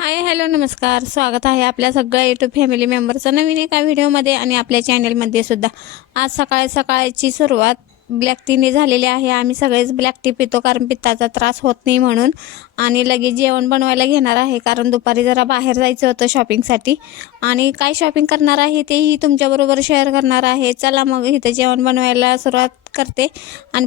Hi hello नमस्कार, स्वागत आहे आपल्या सगळ्या यूट्यूब फॅमिली मेंबरचं नवीन एका व्हिडिओमध्ये आणि आपल्या चॅनलमध्ये सुद्धा. आज सकाळची सुरुवात ब्लॅक टीने झालेली आहे. आम्ही सगळेच ब्लॅक टी पितो कारण पित्ताचा त्रास होत नाही म्हणून. आणि लगेच जेवण बनवायला घेणार आहे कारण दुपारी जरा बाहेर जायचं होतं शॉपिंगसाठी. आणि काय शॉपिंग करणार आहे तेही तुमच्याबरोबर शेअर करणार आहे. चला मग इथं जेवण बनवायला सुरुवात करते आणि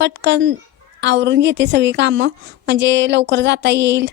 पटकन आवरून घेते सगळी कामं, म्हणजे लवकर जाता येईल.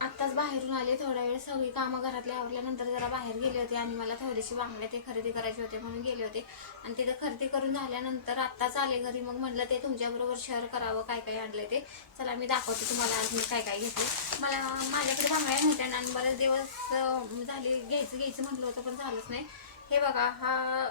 आत्ताच बाहेरून आले, थोडा वेळ सगळी कामं घरातले आवरल्यानंतर जरा बाहेर गेले होते आणि मला थोडीशी बांगड्या ते खरेदी करायचे होते म्हणून गेले होते. आणि तिथं खरेदी करून झाल्यानंतर आत्ताच आले घरी. मग म्हटलं ते तुमच्याबरोबर शेअर करावं काय काय आणलं ते. चला मी दाखवते तुम्हाला आज मी काय काय घेतले. मला माझ्याकडे बांगड्या नव्हत्या आणि बरेच दिवस झाले घ्यायचं म्हटलं होतं पण झालंच नाही. हे बघा, हा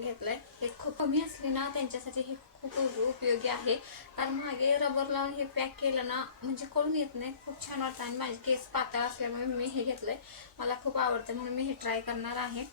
घेतलाय. हे खूप कमी असले ना त्यांच्यासाठी हे खूप उपयोगी आहे. कारण मागे रबर लावून हे पॅक केलं ना म्हणजे कळून येत नाही, खूप छान वाटतं. आणि माझे केस पातळ असल्यामुळे मी हे घेतलंय, मला खूप आवडतं म्हणून मी हे ट्राय करणार आहे.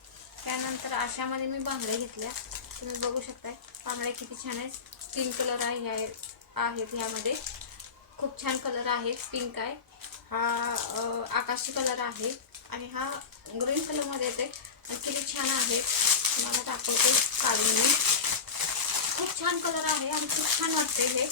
त्यानंतर अशामध्ये मी बांगड्या घेतल्या, तुम्ही बघू शकताय बांगड्या किती छान आहेत. 3 कलर आहेत ह्यामध्ये, खूप छान कलर आहेत. पिंक आहे, हा आकाशी कलर आहे आणि हा ग्रीन कलर मध्ये येते आणि किती छान आहे. मला दाखवते काढून मी. खूप छान कलर आहे आणि खूप छान वाटते हे.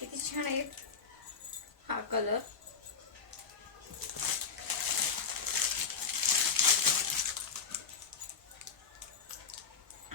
किती छान आहे हा कलर.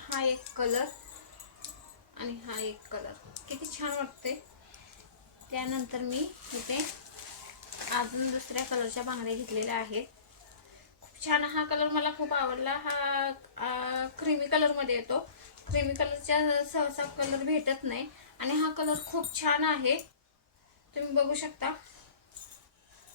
हा एक कलर आणि हा एक कलर, किती छान वाटते. त्यानंतर मी इथे अजून दुसऱ्या कलरच्या बांगड्या घेतलेल्या आहेत. खूप छान, हा कलर मला खूप आवडला. हा क्रीमी कलर मध्ये येतो. क्रीमी कलरच्या सहसा कलर भेटत नाही आणि हा कलर खूप छान आहे. तुम्ही बघू शकता,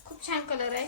खूप छान कलर आहे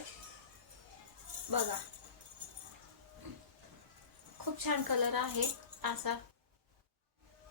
बघा. खूप छान कलर आहे असा.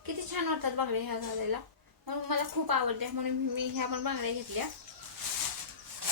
किती छान वाटतात बांगड्या ह्या घालायला, म्हणून मला खूप आवडल्या म्हणून मी ह्या पण बांगड्या घेतल्या.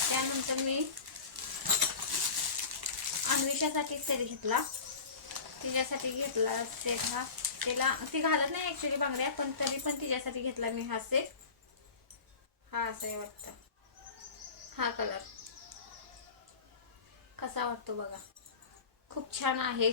त्यानंतर मी अन्वेषासाठी सेट घेतला, तिच्यासाठी घेतला सेट. हा तिला ती घालत नाही ऍक्च्युली बांगड्या, पण तरी पण तिच्यासाठी घेतला मी हा सेट. हा असं आहे वाटतं. हा कलर कसा वाटतो बघा, खूप छान आहे,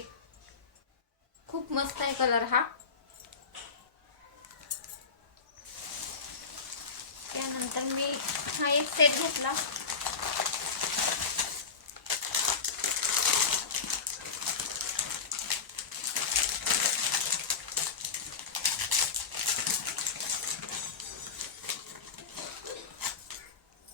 खूप मस्त आहे कलर हा. त्यानंतर मी हा एक सेट घेतला.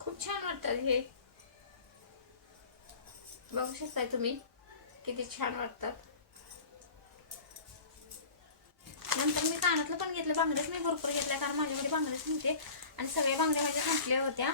खूप छान वाटतात हे, बघू शकताय तुम्ही किती छान वाटतात. नंतर मी कानातलं पण घेतलं. बांगड्याच मी भरपूर घेतल्या कारण माझ्याकडे बांगड्याच नव्हते आणि सगळ्या बांगड्या माझ्या संपल्या होत्या.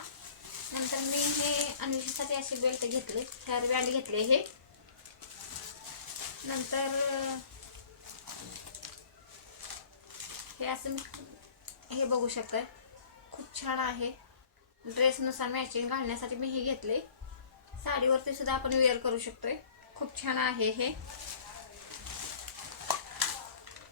नंतर मी हे अन्वेषासाठी असे बेल्ट घेतले, हेअर बँड घेतले हे. नंतर हे असं हे बघू शकताय, खूप छान आहे. ड्रेसनुसार मॅचिंग घालण्यासाठी मी हे घेतले. साडीवरती सुद्धा आपण वेअर करू शकतोय, खूप छान आहे हे.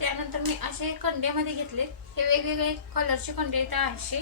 त्यानंतर मी असे कंड्यामध्ये घेतले, हे वेगवेगळे कलरचे कंडे आहेत असे.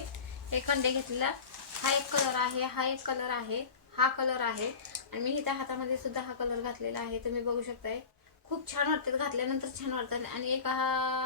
हे कंडे घेतलेला, हा एक कलर आहे, हा एक कलर आहे, हा कलर आहे आणि मी इथं हातामध्ये सुद्धा हा कलर घातलेला आहे. तुम्ही बघू शकताय, खूप छान वाटतात घातल्यानंतर, छान वाटतात. आणि एका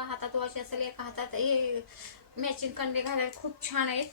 हातात वॉच असेल, एका हातात हे मॅचिंग कंडे घालायला खूप छान आहेत.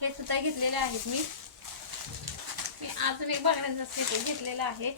हे सुद्धा घेतलेले आहेत मी. अजून एक बांगड्यांचा सेट घेतलेला आहे,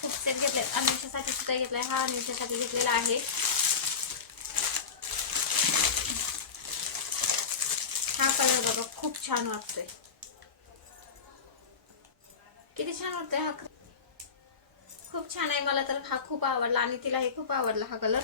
खूप सेट घेतले. अन्वेषासाठी सुद्धा घेतलाय, हा अन्वेषासाठी घेतलेला आहे. हा कलर बघा, खूप छान वाटतोय, किती छान वाटतोय हा. खूप छान आहे, मला तर हा खूप आवडला आणि तिला हे खूप आवडला हा कलर.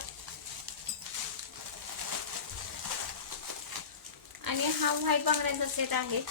आणि हा व्हाईट बांगड्यांचा सेट आहे.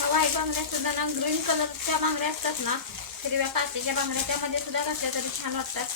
ह्या व्हाईट बांगड्या सुद्धा ना ग्रीन कलरच्या बांगड्या असतात ना, हिरव्या काचेच्या बांगड्या, त्यामध्ये सुद्धा घातल्या तरी छान वाटतात.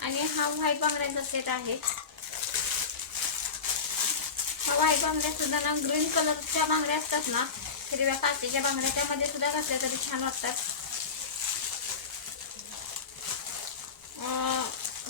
आणि हा व्हाईट बांगड्यांचा सेट आहे. ह्या व्हाईट बांगड्या सुद्धा ना ग्रीन कलरच्या बांगड्या असतात ना, हिरव्या काचेच्या बांगड्या, त्यामध्ये सुद्धा घातल्या तरी छान वाटतात.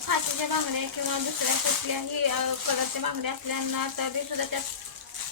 काचेच्या बांगड्या किंवा दुसऱ्या कुठल्याही कलरच्या बांगड्या असल्याना तरी सुद्धा त्यात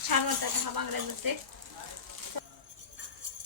छान वाटतात. हा बांगड्यांचा सेट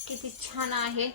किती छान आहे,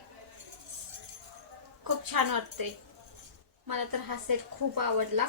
खूप छान वाटते. मला तर हा सेट खूप आवडला.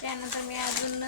त्यानंतर मी अजून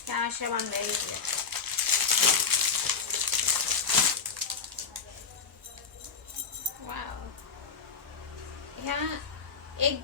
ह्या अशा बांगड्या घेतल्या. वाव, ह्या एक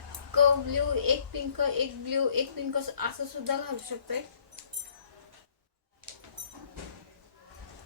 ब्ल्यू, एक पिंक, एक ब्ल्यू, एक पिंक असं सुद्धा घालू शकतोय.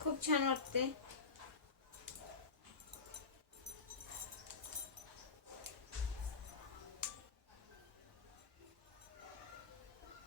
खूप छान वाटते.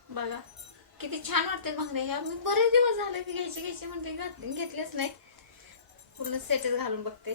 बघा किती छान वाटते बांगड्या. ह्या मी बरेच दिवस झाले की घ्यायचे म्हणते, घेतलेच नाही. पूर्ण सेटच घालून बघते.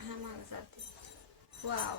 हा मला चालते. वाव,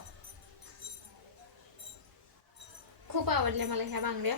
खूप आवडल्या मला ह्या बांगड्या.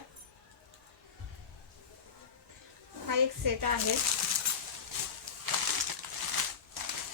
हा एक सेट आहे.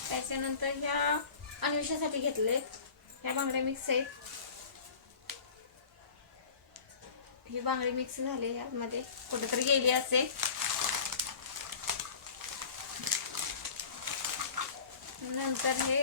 त्याच्यानंतर ह्या अन्वेषासाठी घेतले. ह्या बांगड्या मिक्स आहेत. ही बांगडी मिक्स झाली यामध्ये, कुठेतरी गेली असेल. नंतर हे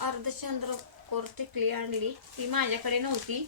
अर्धचंद्रकोर टिकली आणली, ती माझ्याकडे नव्हती.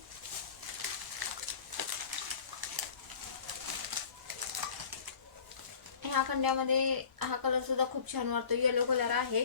ह्या खंड्यामध्ये हा कलर सुद्धा खूप छान वाटतो, येलो कलर आहे.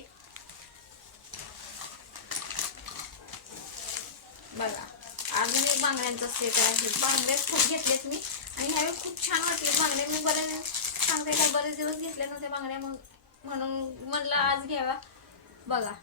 बघा, अजून एक बांगड्यांचा सेट आहे. बांगड्या खूप घेतलेत मी आणि ह्यावेळी खूप छान वाटले बांगड्या. मी बरेच दिवस घेतल्या नव्हत्या बांगड्या, म्हणून म्हणलं आज घ्यावा. बघा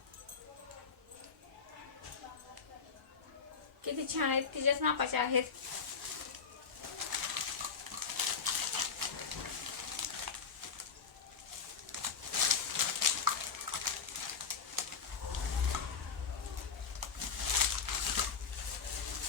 किती छान आहेत, तिच्याच मापाच्या आहेत.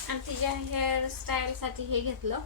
आणि तिच्या हेअरस्टाईल साठी हे घेतलं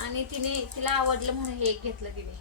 आणि तिला आवडलं म्हणून हे एक घेतलं तिने.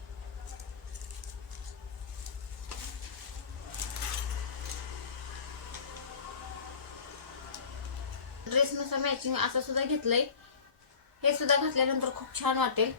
ड्रेस नुसार मॅचिंग असं सुद्धा घेतलंय. हे सुद्धा घातल्यानंतर खूप छान वाटेल.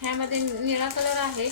ह्यामध्ये निळा कलर आहे.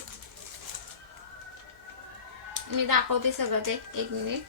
मी दाखवते सगळं ते, एक मिनिट.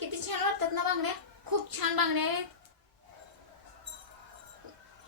किती छान वाटतात ना बांगड्या, खूप छान बांगड्या आहेत.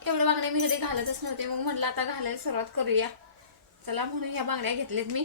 एवढ्या बांगड्या मी कधी घालतच नव्हते, मग म्हटलं आता घालायला सुरुवात करूया. चला म्हणून ह्या बांगड्या घेतलेत मी.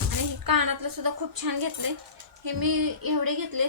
आणि हे कानातलं सुद्धा खूप छान घेतले. हे मी एवढे घेतले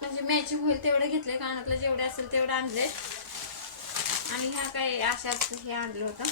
म्हणजे मॅचिंग होईल तेवढे घेतले. कानातलं जेवढे असेल तेवढे आणले. आणि ह्या काय अशाच हे आणलं होतं.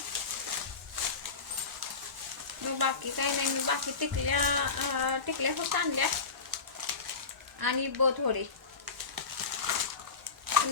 मग बाकी काय नाही, मी बाकी टिकल्या फक्त आणल्या आणि थोडी.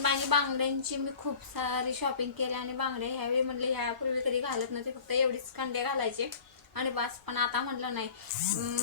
माझी बांगड्यांची मी खूप सारी शॉपिंग केली आणि बांगड्या ह्यावेळी म्हणले ह्यापूर्वी कधी घालत नव्हते, फक्त एवढीच कंडे घालायचे आणि बस. पण आता म्हटलं नाही,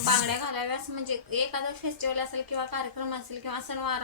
बांगड्या घालाव्यास. म्हणजे एखादा फेस्टिवल असेल किंवा कार्यक्रम असेल किंवा सणवार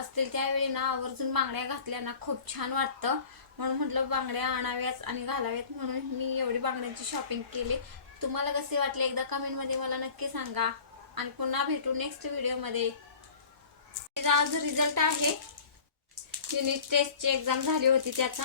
असतील त्यावेळी ना आवर्जून बांगड्या घातल्या ना खूप छान वाटतं. म्हणून म्हटलं बांगड्या आणाव्याच आणि घालाव्यात, म्हणून मी एवढी बांगड्यांची शॉपिंग केली. तुम्हाला कसे वाटले एकदा कमेंटमध्ये मला नक्की सांगा. आणि पुन्हा भेटू नेक्स्ट व्हिडिओमध्ये. आज रिझल्ट आहे, युनिट टेस्टची एक्झाम झाली होती त्याचा.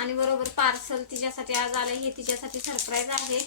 आणि बरोबर पार्सल तिच्यासाठी आज आलं. हे तिच्यासाठी सरप्राईज आहे.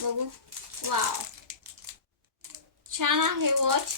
बघू, वाव, छान आहे वॉच.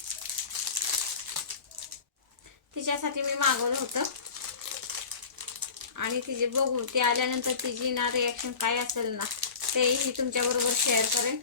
तिच्यासाठी मी मागवलं होतं आणि तिचे बघू ती आल्यानंतर तिची ना रिॲक्शन काय असेल ना तेही तुमच्याबरोबर शेअर करेन.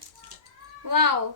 वाव,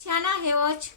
छान आहे वॉच.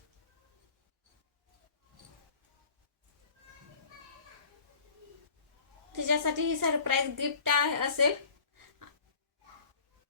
तिच्यासाठी ही सरप्राईज गिफ्ट असेल.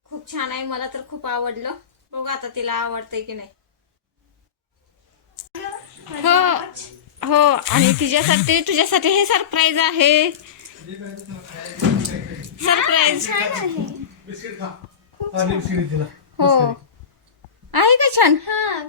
खूप छान आहे, मला तर खूप आवडलं. बघू आता तिला आवडतंय की नाही. हो हो, आणि तुझ्यासाठी हे सरप्राईज आहे. सरप्राईज हो आहे का छान.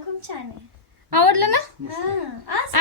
खूप छान आहे. आवडलं ना.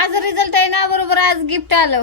आज रिझल्ट आहे ना, बरोबर आज गिफ्ट आलं.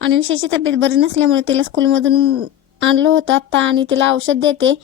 आणि विषयाची तब्येत बरी नसल्यामुळे तिला स्कूलमधून आणलं होतं आत्ता आणि तिला औषध देते.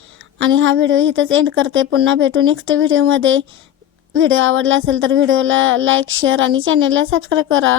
आणि हा व्हिडिओ इथंच एंड करते. पुन्हा भेटू नेक्स्ट व्हिडिओमध्ये. व्हिडिओ आवडला असेल तर व्हिडिओला लाईक, शेअर आणि चॅनलला सबस्क्राईब करा.